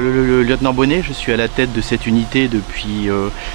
le lieutenant Bonnet, je suis à la tête de cette unité depuis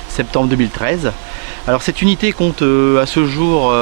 septembre 2013. Alors cette unité compte à ce jour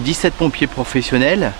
17 pompiers professionnels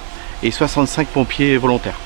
et 65 pompiers volontaires.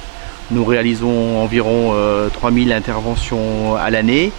Nous réalisons environ 3000 interventions à l'année.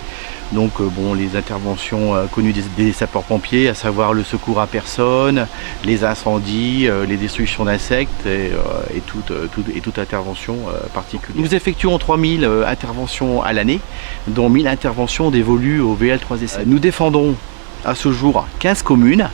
Donc les interventions connues des sapeurs-pompiers, à savoir le secours à personne, les incendies, les destructions d'insectes et toute intervention particulière. Nous effectuons 3000 interventions à l'année, dont 1000 interventions dévolues au VL3SN. Nous défendons à ce jour 15 communes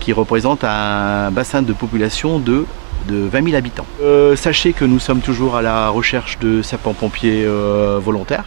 qui représentent un bassin de population de 20 000 habitants. Sachez que nous sommes toujours à la recherche de sapeurs-pompiers volontaires.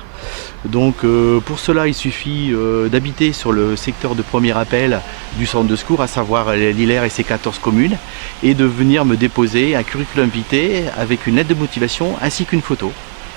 Donc pour cela il suffit d'habiter sur le secteur de premier appel du centre de secours, à savoir l'Isère et ses 14 communes, et de venir me déposer un curriculum vitae avec une lettre de motivation ainsi qu'une photo.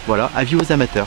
Voilà, avis aux amateurs.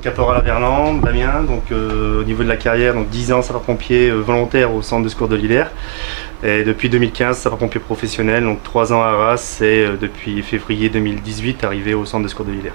Caporal Verland, Damien, donc au niveau de la carrière, donc 10 ans sapeur-pompier volontaire au centre de secours de l'Isère. Et depuis 2015, sapeur-pompier professionnel, donc 3 ans à Arras et depuis février 2018 arrivé au centre de secours de l'Isère.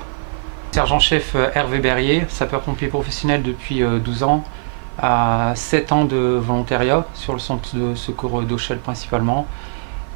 Sergent-chef Hervé Berrier, sapeur-pompier professionnel depuis 12 ans, à 7 ans de volontariat sur le centre de secours d'Auchel principalement.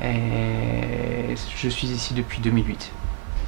Et je suis ici depuis 2008.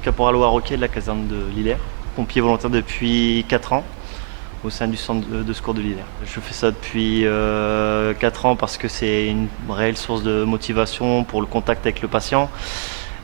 Caporal Roquet de la caserne de l'Isère, pompier volontaire depuis 4 ans au sein du centre de secours de l'Isère. Je fais ça depuis 4 ans parce que c'est une réelle source de motivation pour le contact avec le patient.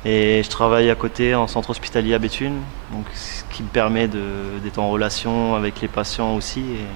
Et je travaille à côté en centre hospitalier à Béthune, donc ce qui me permet d'être en relation avec les patients aussi, et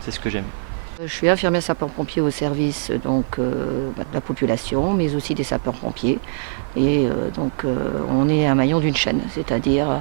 c'est ce que j'aime. Je suis infirmière sapeur-pompier au service de la population, mais aussi des sapeurs-pompiers. Et on est un maillon d'une chaîne, c'est-à-dire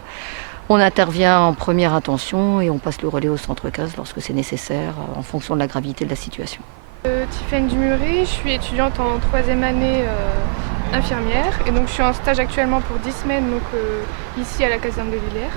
on intervient en première intention et on passe le relais au centre 15 lorsque c'est nécessaire, en fonction de la gravité de la situation. Tiffaine Dumuré, je suis étudiante en 3e année infirmière et donc je suis en stage actuellement pour 10 semaines ici à la caserne de l'Isère.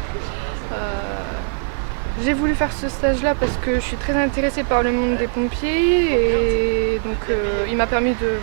J'ai voulu faire ce stage-là parce que je suis très intéressée par le monde des pompiers et donc il m'a permis de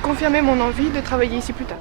confirmer mon envie de travailler ici plus tard.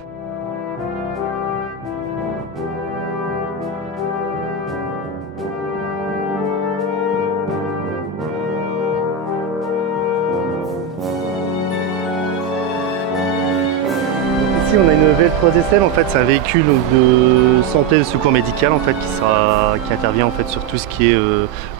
Ici on a une VL3SN, en fait c'est un véhicule de santé de secours médical en fait, qui intervient en fait sur tout ce qui est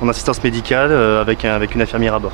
en assistance médicale avec une infirmière à bord.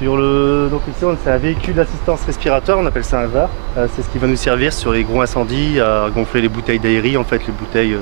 Donc ici c'est un véhicule d'assistance respiratoire, on appelle ça un VAR. C'est ce qui va nous servir sur les gros incendies à gonfler les bouteilles d'aérie, en fait les bouteilles,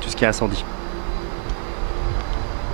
tout ce qui est incendie.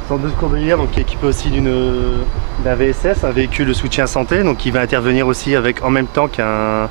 Centre de secours de l'Isère, qui est équipé aussi d'un VSS, un véhicule de soutien santé, donc qui va intervenir aussi avec en même temps qu'un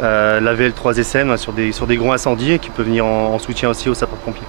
la VL3SN sur des gros incendies et qui peut venir en soutien aussi aux sapeurs-pompiers.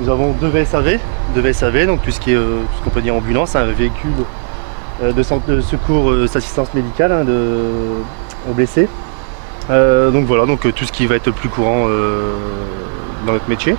Nous avons deux VSAV, donc tout ce qu'on peut dire ambulance, un véhicule de secours d'assistance médicale aux blessés. Donc voilà, tout ce qui va être le plus courant dans notre métier.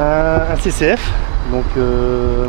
Un CCF, donc ce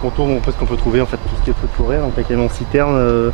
qu'on peut trouver en fait tout ce qui est feu de forêt, donc un camion citerne,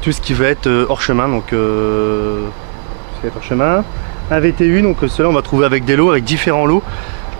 tout ce qui va être hors chemin, un VTU, donc cela on va trouver avec des lots, avec différents lots,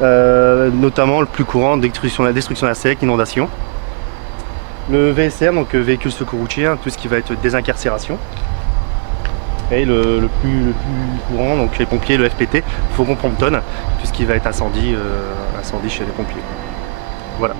notamment le plus courant, destruction d'insectes, inondation. Le VSR, donc véhicule secours routier, tout ce qui va être désincarcération. Et le plus courant, donc chez les pompiers, le FPT, Fourgon Prompton, tout ce qui va être incendie chez les pompiers. Voilà.